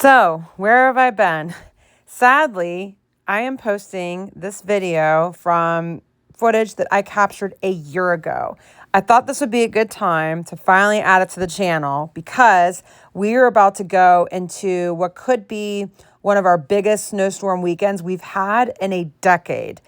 So, where have I been? Sadly, I am posting this video from footage that I captured a year ago. I thought this would be a good time to finally add it to the channel because we are about to go into what could be one of our biggest snowstorm weekends we've had in a decade.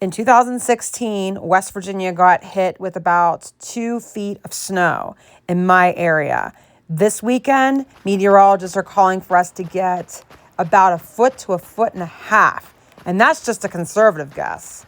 In 2016, West Virginia got hit with about 2 feet of snow in my area. This weekend, meteorologists are calling for us to get about 1 foot to 1.5 feet, and that's just a conservative guess.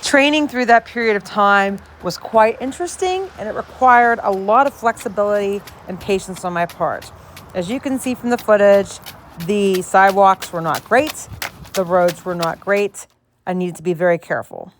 Training through that period of time was quite interesting, and it required a lot of flexibility and patience on my part. As you can see from the footage, the sidewalks were not great, the roads were not great. I needed to be very careful.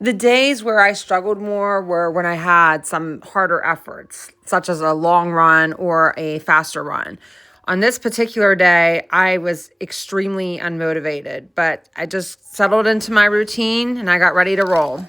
The days where I struggled more were when I had some harder efforts, such as a long run or a faster run. On this particular day, I was extremely unmotivated, but I just settled into my routine and I got ready to roll.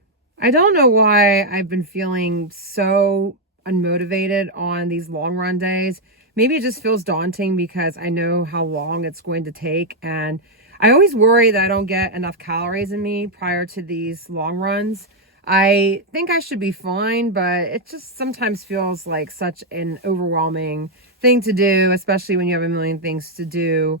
I don't know why I've been feeling so unmotivated on these long run days. Maybe it just feels daunting because I know how long it's going to take. And I always worry that I don't get enough calories in me prior to these long runs. I think I should be fine, but it just sometimes feels like such an overwhelming thing to do, especially when you have a million things to do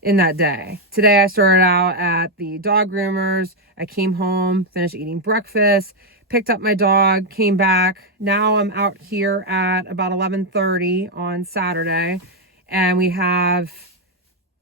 in that day. Today I started out at the dog groomers. I came home, finished eating breakfast, picked up my dog, came back. Now I'm out here at about 11:30 on Saturday, and we have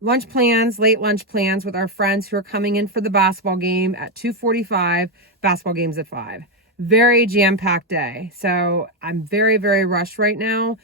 late lunch plans with our friends who are coming in for the basketball game at 2:45. Basketball game's at 5. Very jam-packed day. So I'm very, very rushed right now.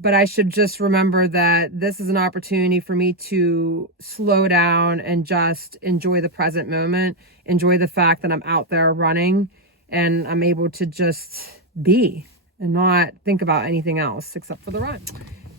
But I should just remember that this is an opportunity for me to slow down and just enjoy the present moment, enjoy the fact that I'm out there running and I'm able to just be and not think about anything else except for the run.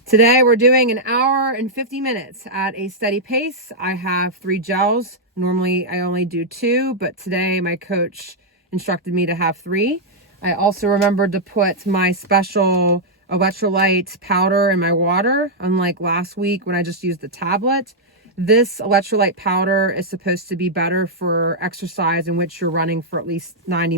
Today we're doing 1 hour and 50 minutes at a steady pace. I have 3 gels. Normally I only do 2, but today my coach instructed me to have 3. I also remembered to put my special electrolyte powder in my water, unlike last week when I just used the tablet. This electrolyte powder is supposed to be better for exercise in which you're running for at least 90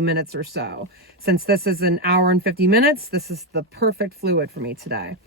minutes or so. Since this is 1 hour and 50 minutes, this is the perfect fluid for me today.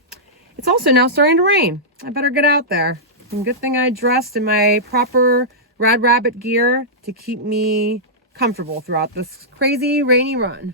It's also now starting to rain. I better get out there. And good thing I dressed in my proper Rad Rabbit gear to keep me comfortable throughout this crazy rainy run.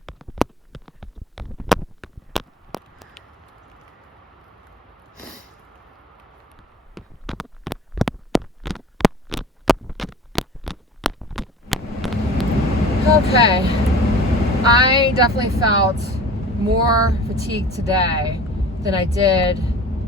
Okay, I definitely felt more fatigued today than I did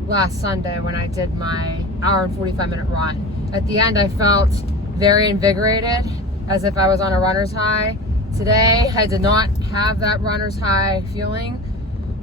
last Sunday when I did my 1 hour and 45 minute run. At the end, I felt very invigorated, as if I was on a runner's high. Today, I did not have that runner's high feeling,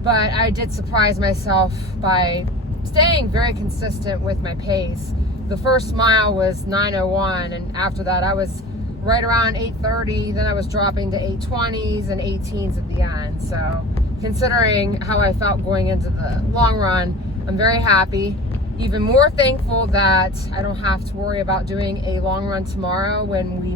but I did surprise myself by staying very consistent with my pace. The first mile was 9:01, and after that, I was right around 8:30, then I was dropping to 8:20s and 18s at the end. So considering how I felt going into the long run, I'm very happy. Even more thankful that I don't have to worry about doing a long run tomorrow when we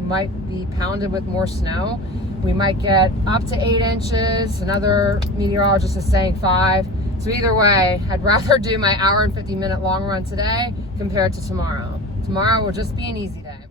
might be pounded with more snow. We might get up to 8 inches. Another meteorologist is saying 5. So either way, I'd rather do my 1 hour and 50 minute long run today compared to tomorrow. Tomorrow will just be an easy day.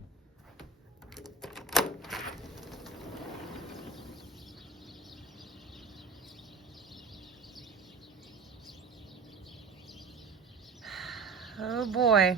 Oh boy,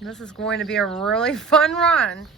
this is going to be a really fun run.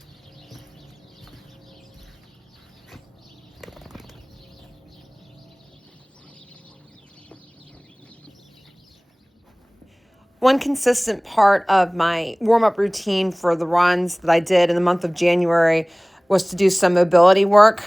One consistent part of my warm-up routine for the runs that I did in the month of January was to do some mobility work.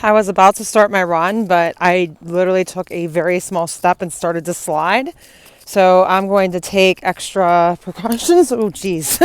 I was about to start my run, but I literally took a very small step and started to slide. So I'm going to take extra precautions. Oh, geez.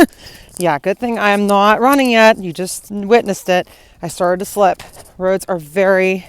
Yeah, good thing I am not running yet. You just witnessed it. I started to slip. Roads are very,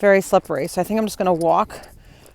very slippery. So I think I'm just going to walk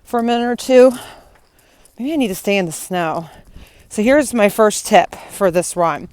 for a minute or two. Maybe I need to stay in the snow. So here's my first tip for this run.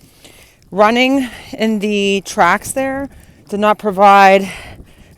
Running in the tracks there did not provide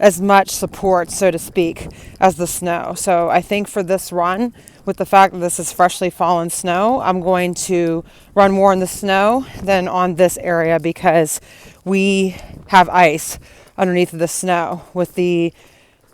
as much support, so to speak, as the snow. So I think for this run, with the fact that this is freshly fallen snow, I'm going to run more in the snow than on this area because we have ice underneath of the snow with the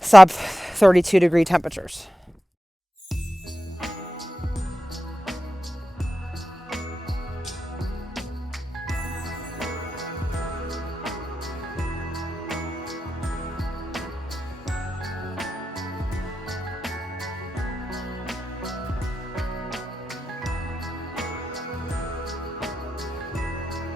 sub 32 degree temperatures.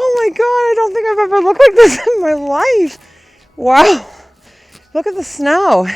Oh my God, I don't think I've ever looked like this in my life. Wow. Look at the snow.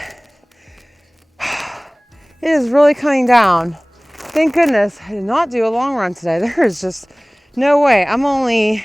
It is really coming down. Thank goodness I did not do a long run today. There is just no way. I'm only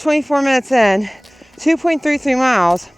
24 minutes in, 2.33 miles.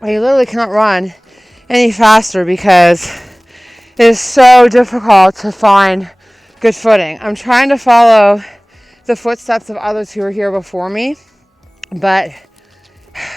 I literally cannot run any faster because it is so difficult to find good footing. I'm trying to follow the footsteps of others who were here before me, but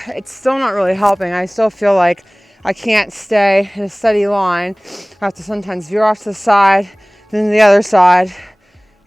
it's still not really helping. I still feel like I can't stay in a steady line. I have to sometimes veer off to the side, then the other side.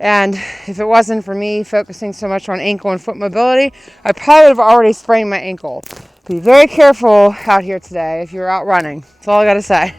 And if it wasn't for me focusing so much on ankle and foot mobility, I probably would have already sprained my ankle. Be very careful out here today if you're out running. That's all I gotta say.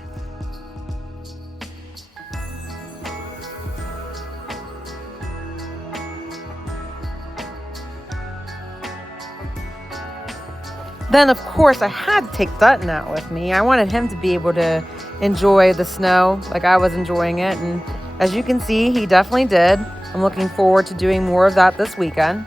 Then, of course, I had to take Dutton out with me. I wanted him to be able to enjoy the snow like I was enjoying it. And as you can see, he definitely did. I'm looking forward to doing more of that this weekend.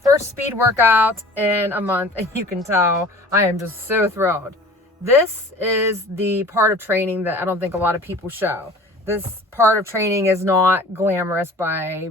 First speed workout in a month, and you can tell I am just so thrilled. This is the part of training that I don't think a lot of people show. This part of training is not glamorous by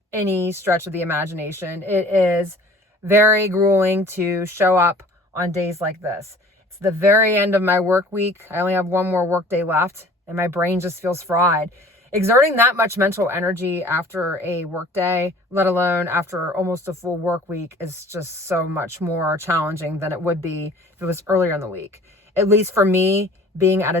any stretch of the imagination. It is very grueling to show up on days like this. It's the very end of my work week. I only have one more work day left, and my brain just feels fried. Exerting that much mental energy after a work day, let alone after almost a full work week, is just so much more challenging than it would be if it was earlier in the week. At least for me, being at a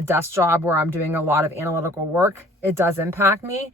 desk job where I'm doing a lot of analytical work, it does impact me.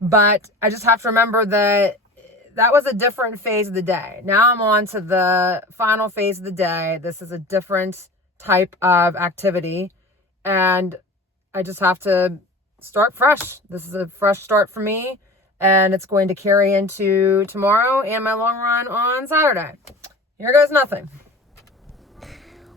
But I just have to remember that that was a different phase of the day. Now I'm on to the final phase of the day. This is a different type of activity, and I just have to start fresh. This is a fresh start for me, and it's going to carry into tomorrow and my long run on Saturday. Here goes nothing.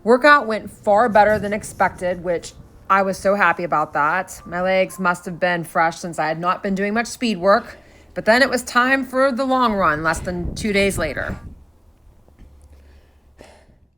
Workout went far better than expected, which I was so happy about that. My legs must have been fresh since I had not been doing much speed work, but then it was time for the long run less than 2 days later.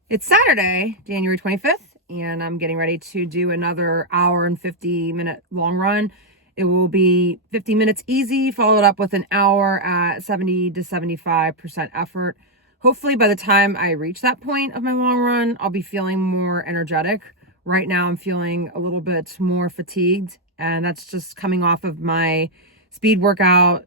It's Saturday, January 25th, and I'm getting ready to do another hour and 50-minute long run. It will be 50 minutes easy, followed up with an hour at 70 to 75% effort. Hopefully by the time I reach that point of my long run, I'll be feeling more energetic. Right now I'm feeling a little bit more fatigued, and that's just coming off of my speed workout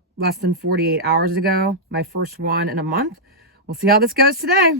less than 48 hours ago, my first one in a month. We'll see how this goes today.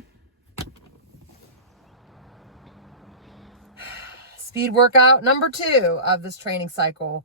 Speed workout number 2 of this training cycle.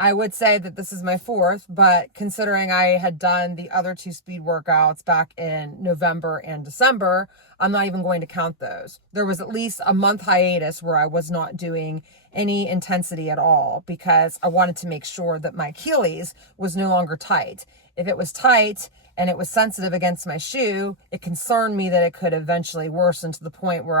I would say that this is my fourth, but considering I had done the other 2 speed workouts back in November and December, I'm not even going to count those. There was at least a month hiatus where I was not doing any intensity at all because I wanted to make sure that my Achilles was no longer tight. If it was tight and it was sensitive against my shoe, it concerned me that it could eventually worsen to the point where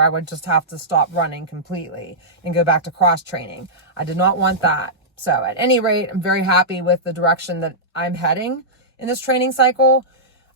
I would just have to stop running completely and go back to cross training. I did not want that. So at any rate, I'm very happy with the direction that I'm heading in this training cycle.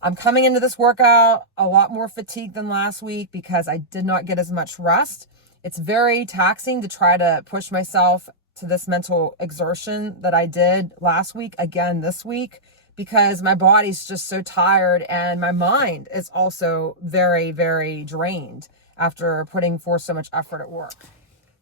I'm coming into this workout a lot more fatigued than last week because I did not get as much rest. It's very taxing to try to push myself to this mental exertion that I did last week, again this week, because my body's just so tired and my mind is also very, very drained after putting forth so much effort at work.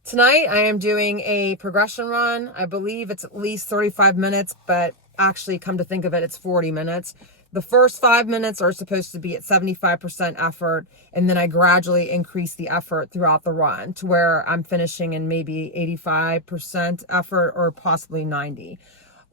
Tonight, I am doing a progression run. I believe it's at least 35 minutes, but actually, come to think of it, it's 40 minutes. The first 5 minutes are supposed to be at 75% effort, and then I gradually increase the effort throughout the run to where I'm finishing in maybe 85% effort or possibly 90%.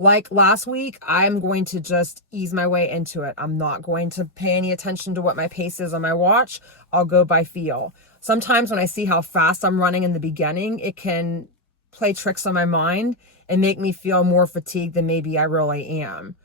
Like last week, I'm going to just ease my way into it. I'm not going to pay any attention to what my pace is on my watch. I'll go by feel. Sometimes when I see how fast I'm running in the beginning, it can play tricks on my mind and make me feel more fatigued than maybe I really am.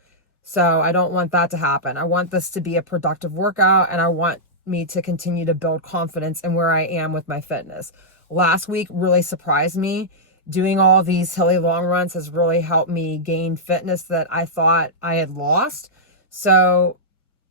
So I don't want that to happen. I want this to be a productive workout, and I want me to continue to build confidence in where I am with my fitness. Last week really surprised me. Doing all these hilly long runs has really helped me gain fitness that I thought I had lost. So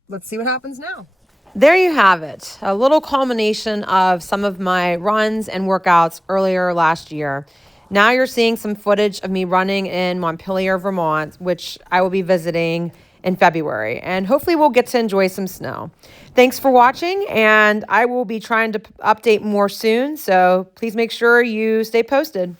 let's see what happens now. There you have it. A little culmination of some of my runs and workouts earlier last year. Now you're seeing some footage of me running in Montpelier, Vermont, which I will be visiting in February. And hopefully we'll get to enjoy some snow. Thanks for watching, and I will be trying to update more soon. So please make sure you stay posted.